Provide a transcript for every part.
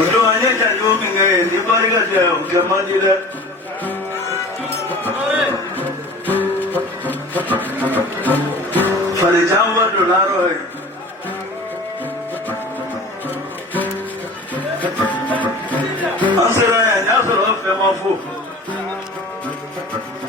Udo anya janjo mingae di bari ka dia ukamani le. Fare jamba dolaro hai. Ansera ya nyasoro fema fu.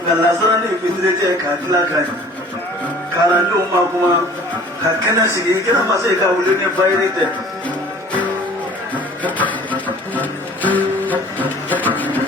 Galasara ni bidrete katla kai. Karandu makuma hakana sigi kira masai ka ulune bairite.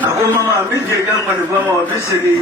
Ako mama bije kan mani fama bisigi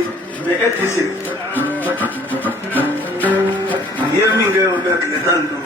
me etisi. Yemi ngeo bekle tandu.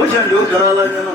Ojan do karala jana.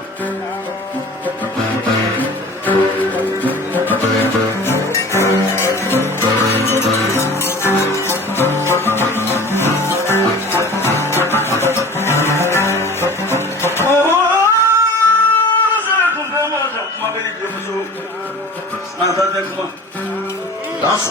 That's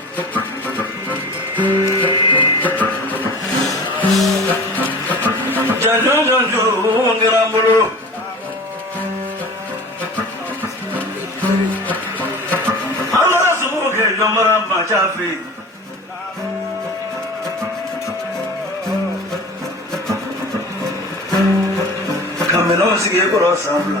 Kameno sige ko rasambla.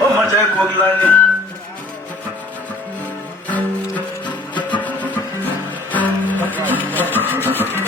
Oh maja ko gilani.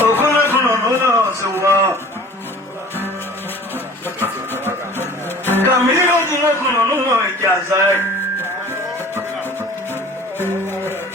Oh kuna no sewa. Kamino kuna no ijazai.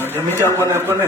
Demi jangkone kone.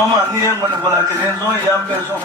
Mama ni yang mana bola kelenzo yang peso.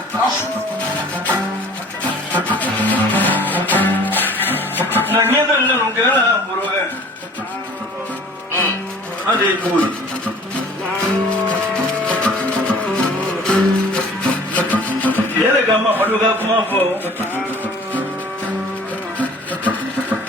Nanya dan nungkela buruge. Ada itu. Dia le gamma maduga kuma fo.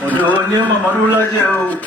Ojo ni ma madula jeo.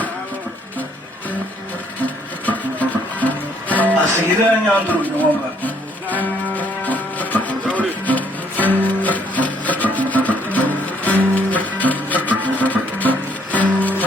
Asira nyandru nyonga.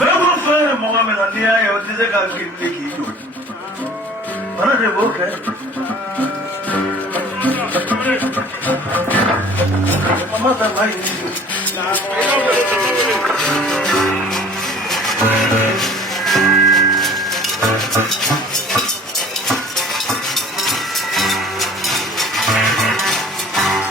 Bebo fere Mohamed alia yo dize ka kipiki yo. Bana de boke. Mama ta mai ni.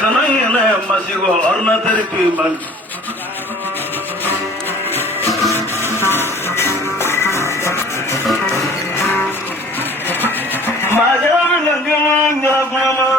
Kananya masih gol, orna terapi man. Majalah nanggung nyerap mama.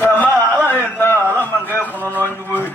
Sama Allah yang Allah mangkai konon juga.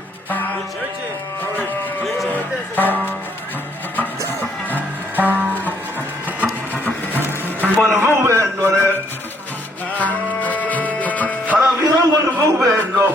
Farafina ngol ko bendo.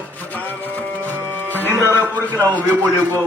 Nindara purkina mo be bole ko.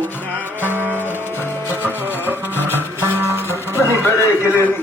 Nani bere geleni.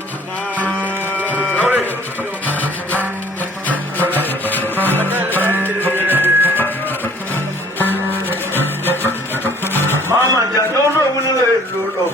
Mama jadolo wule lolo.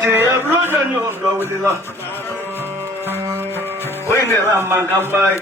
Tiya bloja nyondo wulila. Wene ramangambai.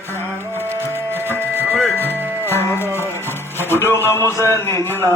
Udonga Musa nini na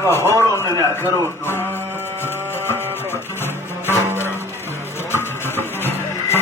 kahoro nini akero do.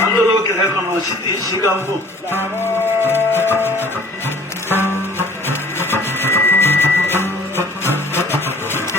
Andoro kile kono shigambu.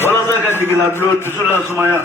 Wala saka digina blo tusula sumaya.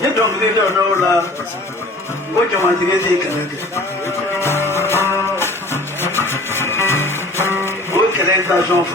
Ye dom de do la. Ojo mantige kanake. L'élection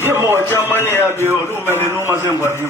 il mo chamani ya bi o du mele no ma se ngwani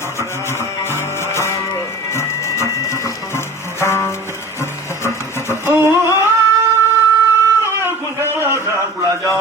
ku ngala kula ja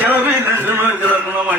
jalabi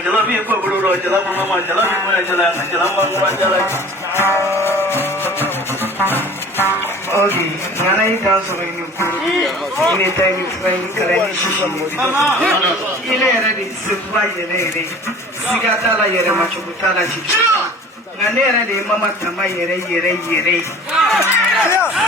jalabi ko bulu jalabi mama jalabi ma jalabi Okay, nana ita so ini ini time frame karani shishi ile ready supply ile sigata la yere machukutala chichi nganera de mama tama yere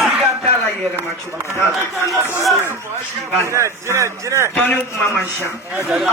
sigata la yere machukutala tani mama sha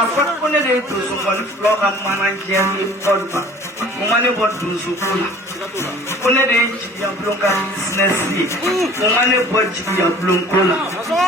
afat kone de tusu mali floga mama jemi tolba mumane bo tusu kone de ya blonga business ni mumane bo ya blonkola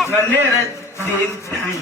nganera de tani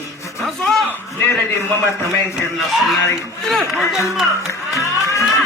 nere de mama tama international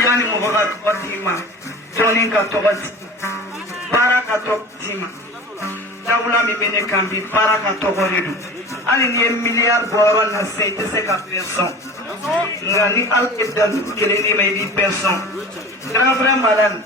yani mo baga kotima joni ka togati baraka toktima dawla mi bene kambi baraka togoredu ali ni milliard boro na sente se ka person ngani al ibdan kele ni me di person grand frère madame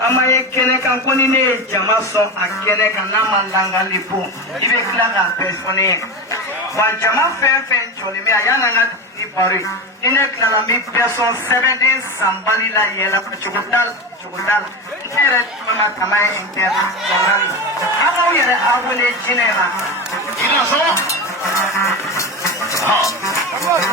amaye kene kan koni ne jama so akene kan na mandanga lipo ibe kila kan persone wa jama fe chole me ayana na ni pare ine kala mi person 7 days sambali la yela chukutal ere mama kama interna sonali ama yere awole jinera ina so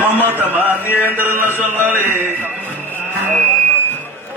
Mama tabani international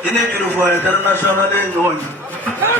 ini juru fo international non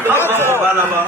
apa balaba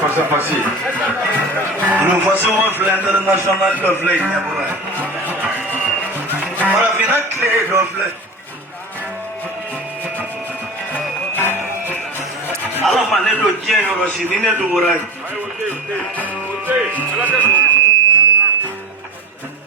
força passi no faço uma international do flei ne bora para final clé do flei ala mane do je yoro sinine do bora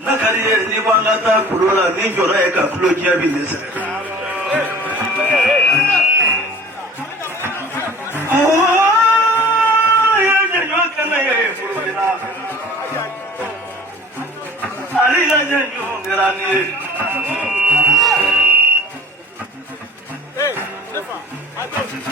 nakari ni wangata kulola ni jora eka kuloji abinese ya jenyo kana ye furuna ali la jenyo ngerani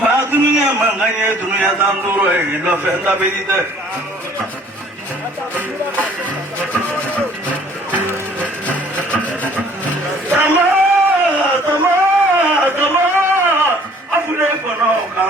ma dunia manganye dunia tanduro e lo fenda bedite Tama, afune kono ka.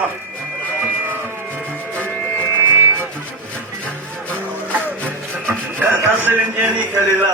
Kata selinjeni kalila,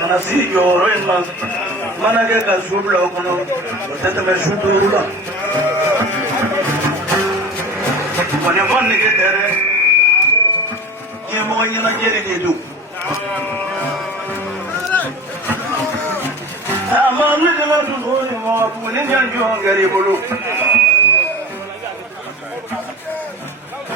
mana si yoro inma, mana ke kasubla kono, tete me shutula. Mana monni ke tere, ye mo nyina jeri ni du. dun ni mo ku ni jan jo ngari bulu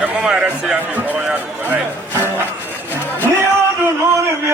ya mama yɛrɛ se yan bi hɔrɔnya don walayi ni dun ni bi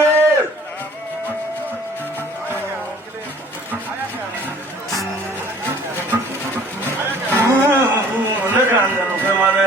ne kan da ko ma ne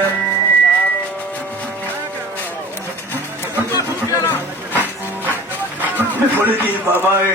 mi foli ki baba ye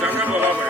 jange dɔ la bɛ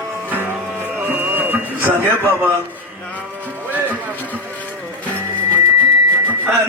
sange baba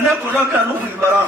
ne kono kanu bara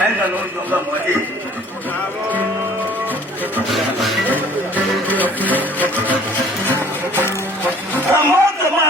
ai kanu jonga mo e amata ma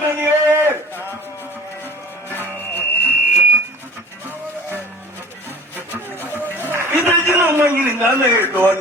meni ida jina mo nyini ngana e don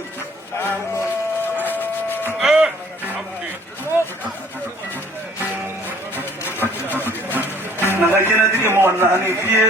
na jina diri mo na ni fie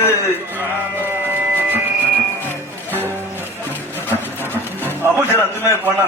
abu jara tume kona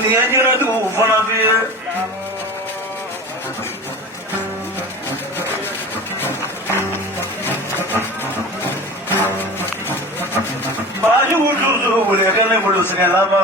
ni jira du fana fie baju wudu bule kane bulu sinelaba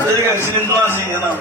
jadi kan sini tuh asing ya nam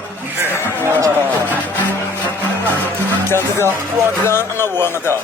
Jangan tidak buat jangan enggak buang atau.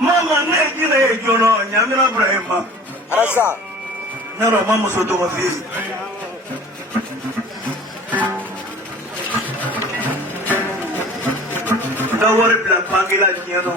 mama ne gina e jono nyamira brahima Rasa. nero mama soto wa fi da wari bla pangila nyeno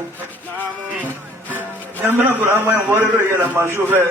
nyamira brahima wari do yela ma chauffeur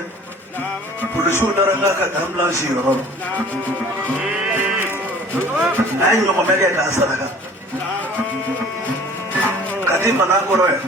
polisu daranga ka ambulance ro ay nyoko mege ka saraka kati mana koro ya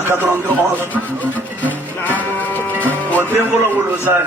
akadron de mos o tempo lo wulo sai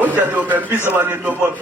o jado be bisaba ni do bot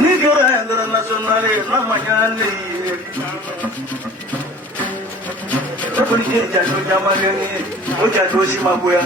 ni jora andra nationale na manyali ko ni jado jamane ni o jado si magoya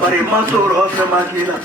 bari masoro hofna makina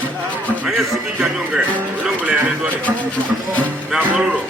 an ye sigi ja ɲɔgɔn kɛ olu wele yɛrɛ dɔ de mɛ a bɔr'o rɔ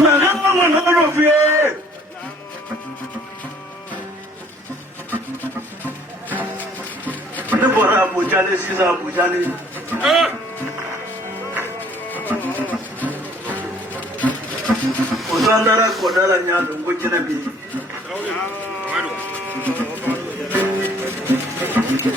Nagano fie. Ne bɔra Abuja de sisan Abuja de. O don an taara kɔda la n y'a dɔn ko jɛnɛ bɛ yen.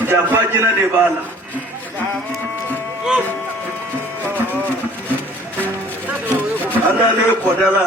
Jafa jɛnɛ de b'a la. An taalen kɔda la.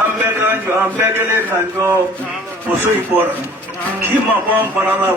An bɛɛ kɛra jɔ an bɛɛ kɛlen ka jɔ muso in bɔra k'i ma bɔ an fana la o.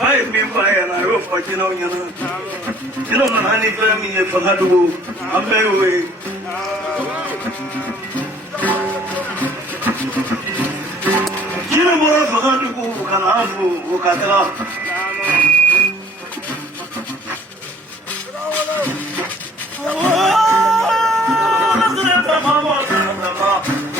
A ye min f'a ɲɛna a y'o fɔ jinɛw ɲɛna jinɛw nana ni fɛn min ye fanga dogo an bɛɛ y'o ye. Jinɛ bɔra fanga dogo ka na an fo o ka taga.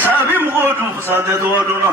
Sabi mɔgɔw dun fasa tɛ dɔgɔ dun na.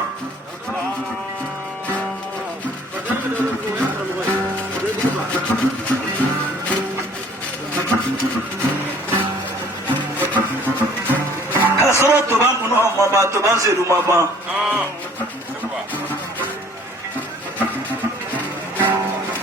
Ka sɔrɔ toban kɔnɔ ma ban toban sedu ma ban.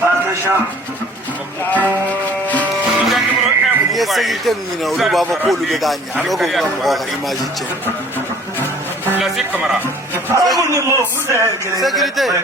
Attention. Ni ye sécurité min ɲini olu b'a fɔ k'olu bɛ k'a ɲa n'o ko ka mɔgɔw ka image tiɲɛ. Lasi Kamara. Sécurité i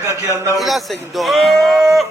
ka segin dɔɔnin. Oh!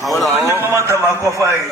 Voilà. kɔfɛ ye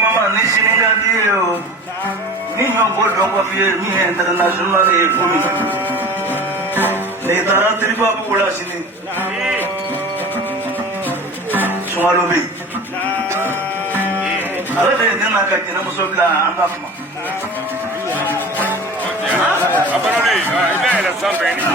mama ni sini ka di ye o ni ɲɔ ko dɔn kɔfɛ ye min ye international ye komi n'i taara tiribabugu la sini sunkalo bɛ yen ale de ye ne n'a ka jinɛmuso bila an ka kuma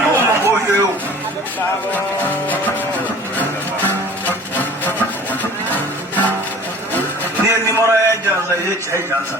n'o ma k'o ye o n'i ye nimɔrɔ ye jansa i ye cɛ jansa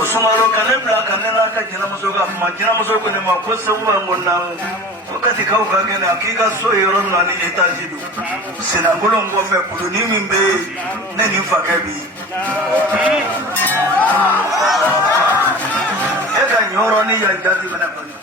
o sunkalo ka ne bila ka ne n'a ka jinɛmuso ka kuma jinɛmuso ko ne ma ko segu b'an ko naamu ko katikaw ka kɛnɛ a k'i ka so ye yɔrɔ min na ni etazi don senangolon kɔfɛ kulunin min bɛ yen ne ni fakɛ bi e ka ɲɔrɔ ni yan jati minɛ kɔni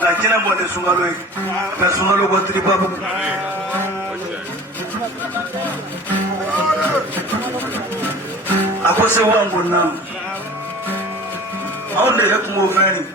nka jinɛ bɔ ni sunkalo ye mɛ sunkalo ko tiribabugu a ko segu an ko naamu anw de ye kungo fɛn nin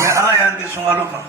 mɛ ala y'an di sunkalo ma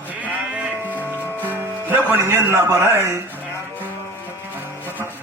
ne kɔni ye nabara ye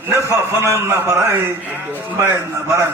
ne fa fana ye nabara ye n ba ye nabara ye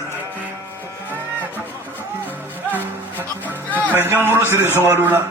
mɛ n ye n furu siri sunkalo la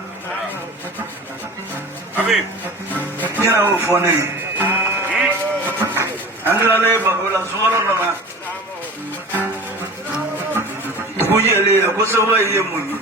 ɲinɛ y'o fɔ ne ye an tilalen baro la sunkalo nana dugu jɛlen a ko seba ye mun ye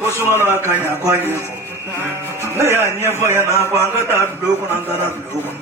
ko sunkalo a ka ɲɛ a ko a ɲɛfɔ ne y'a ɲɛfɔ ɲɛna a ko an ka taa bulon kɔnɔ an taara bulon kɔnɔ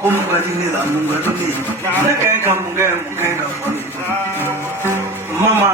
ko mun ka di ne la mun ka di ne ye ne ka ɲi ka mun kɛ mun ka ɲi ka fɔ ne ye mama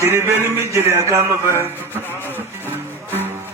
jeli bɛ ni bɛ jeliya kan nɔfɛ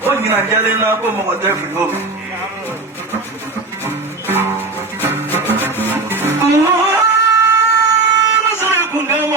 ko ɲinan jalen na ko mɔgɔ tɛ fili o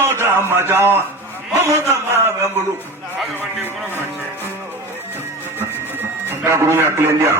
ma mota maja mota ma bembulu da gunya klendia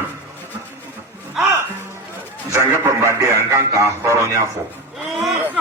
zanga pambade angan ka horonya fo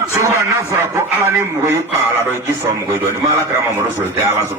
suba na fura ko ala ni mugo pa ala do ji so mugo do ni mala kama mo so te ala so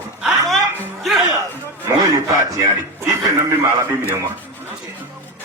mugo ni pati yadi ipe na mi mala bi mi ne ma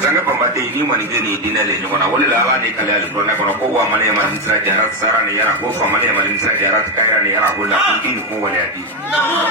zanga pambade ni mani gani dinale ni wana wala ala ni kale ali kona kono ko wa mane ma nisra jarat sara ni yara ko fa mane ma nisra jarat kaya ni yara wala kun ko wala adi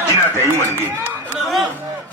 kina ta yi mani gani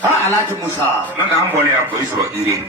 ha alaji musa nanga ambole ya ko isro ire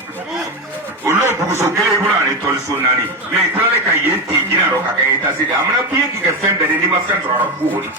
ulo buguso kele bula ni tol sunani me tole ka yenti kina ro ka kai tasidi amna piye ki ka fembe ni ma fen ro ko woni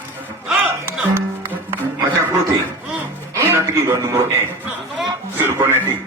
ma ta prote ina tigi do numero 1 sur connecté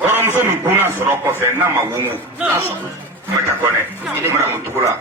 oro muso mi kuna soro ko fe na ma wungu ma ta kone mara mutukula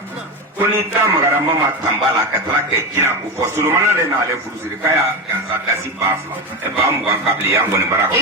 koni ta magara mama tambala ka tra ke kina ku fo sulumana le na le furusiri kaya ya sa kasi bafla e ba mu kan kabli yango ni barako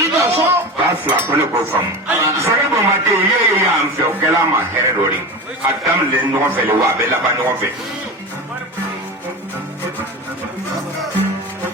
bafla kone ko fam sare bo ma de ye ya am fe o kala ma here dori adam le no fe le wa be la ba no fe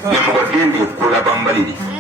ne mo dindi ko la bambali di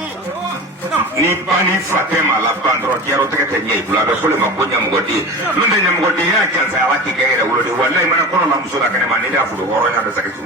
ni pani fatema la bandro kiaro teke nyei bula be fole makonya mugodi lunde nya mugodi ya kanza ala kigere ulode wallahi mana kono na musula kane mani da fudo horo nya da sakitu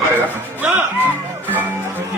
barela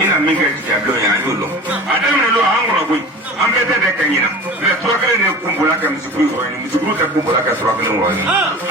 ina minga ya do ya yulo adam ne lo angro boy ambe de kanyina le trokale ne kumbula ka msikuru horo ni msikuru ka kumbula ka trokale horo ni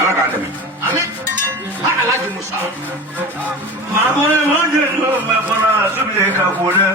ala ka ndami amin ha alaji musa ma bole mo je no ma fana subile ka bole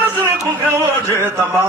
masere kun kɛ o je tama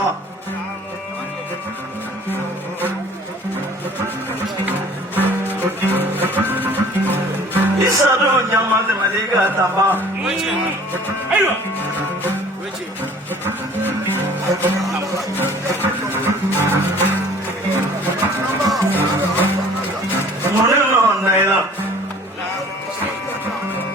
isa do ɲama tɛmɛli ka tama ayiwa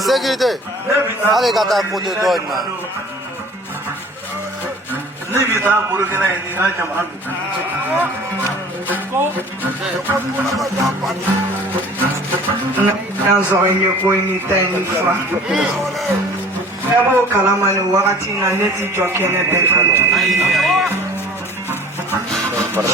sécurité allez ka taa côté dɔɔni na ne bi taa Burukina ye n'i ka jamana don Nazo yenye kwenye tani fra. Ebo kalamani wakati na neti jokene bekantu.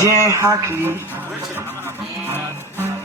Jen hakli.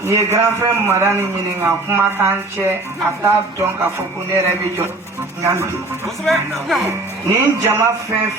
Ni grand frère madani mininga kuma kanche ata donka fokune rebijo ngambi. Ni jama fen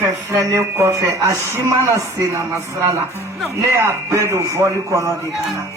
ne kofe ashima na sina masrala ne abedo voli kono dikana.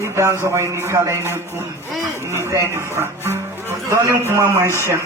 I danzo ini kala ini kum ini tani fra. Doni kuma maisha.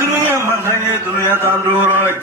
Dunia mandangnya dunia tanduroi.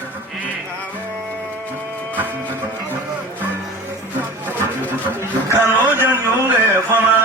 Kalau jangan fana.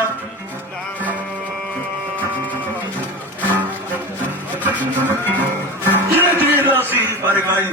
Jadi kita sih parikai.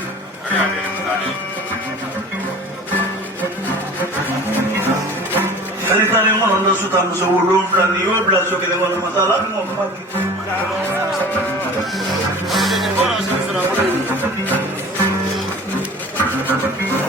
Kali tadi mau nonton sudah musuh dan iyo belas oke dengan masalah mau mati.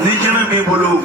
Ni jina mi bolo.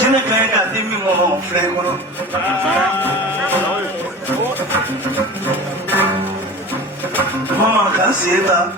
Jina kaya kati mi mo free kono. Mama kasita.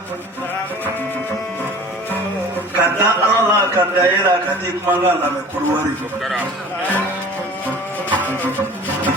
Kata Allah kata ira kati kumangala me kurwari.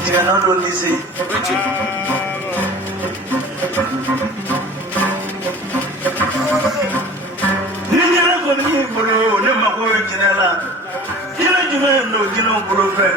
Jina ndo nisi. Bolo ne ma ko jinela jina jina no jina bolo fe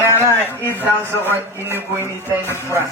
yana I danzo ini ko ini tani fra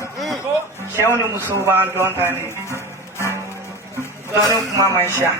shewni musuba don tani donu kuma maisha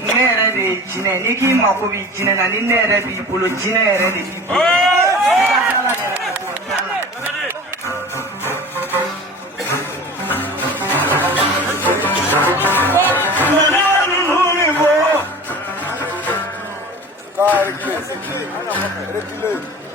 ne re de jina ni ki ma ko bi jina na ni ne re bi bolo jina re de bi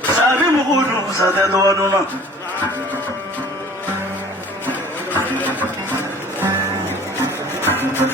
Sabi mukudu sate doadona.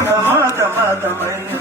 Tamata mainu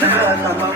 tamama.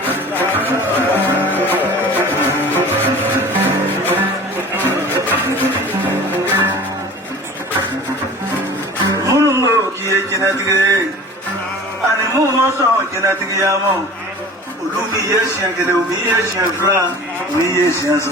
Mulungo kiye jinatike, ani mumoso jinatike yamo. Umi yeshian kele umi yeshian fra umi yeshian so.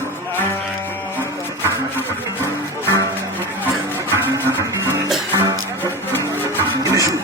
Inishu.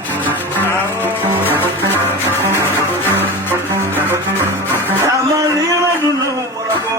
Amali na dunu morako.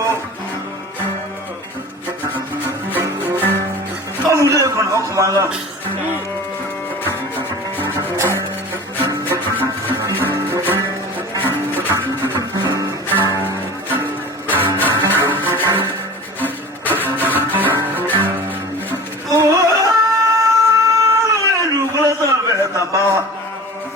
Onde kon okumanga.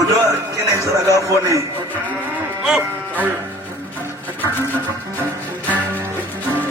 Udah ini seragam foni.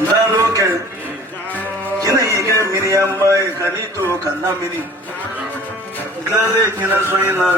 Lalu ke, kini ike Miriam bay kanito kanna mini. Gale kina soina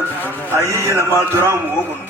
ayi na maduramu ogun.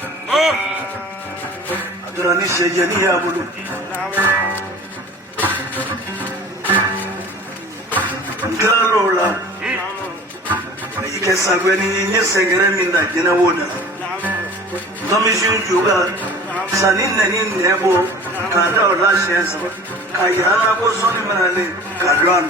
Adurani sejani ya bulu. Galola. Ike sagweni nye sengere minda jina woda. Domishun juga sanin nani nebo kada ola shensa kayana ko soni manale kadwan.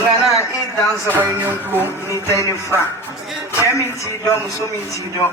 Ngana I danzo ko inyunku ni tani fra. cɛ min t'i dɔn muso min t'i dɔn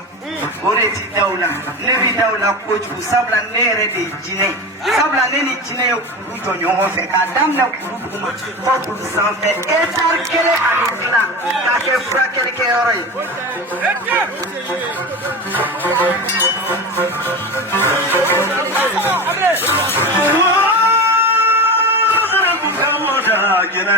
o de t'i da u la ne b'i da u la kojugu sabula ne yɛrɛ de ye jinɛ ye sabula ne ni jinɛ ye kulu jɔ ɲɔgɔn fɛ k'a daminɛ kulu duguma fɔ kulu sanfɛ etari 1 ani tila k'a kɛ furakɛlikɛyɔrɔ ye.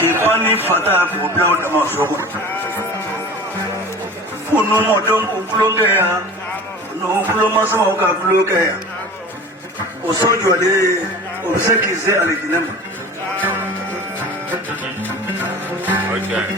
Kipani fata kubla dama soko Kuno modon kukuloge ya No kuloma sama ka kuloge ya Osojo de obsekize alikinem Okay.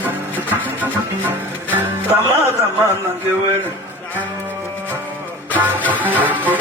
Tama nangewele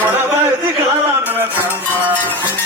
Wala ba edikala na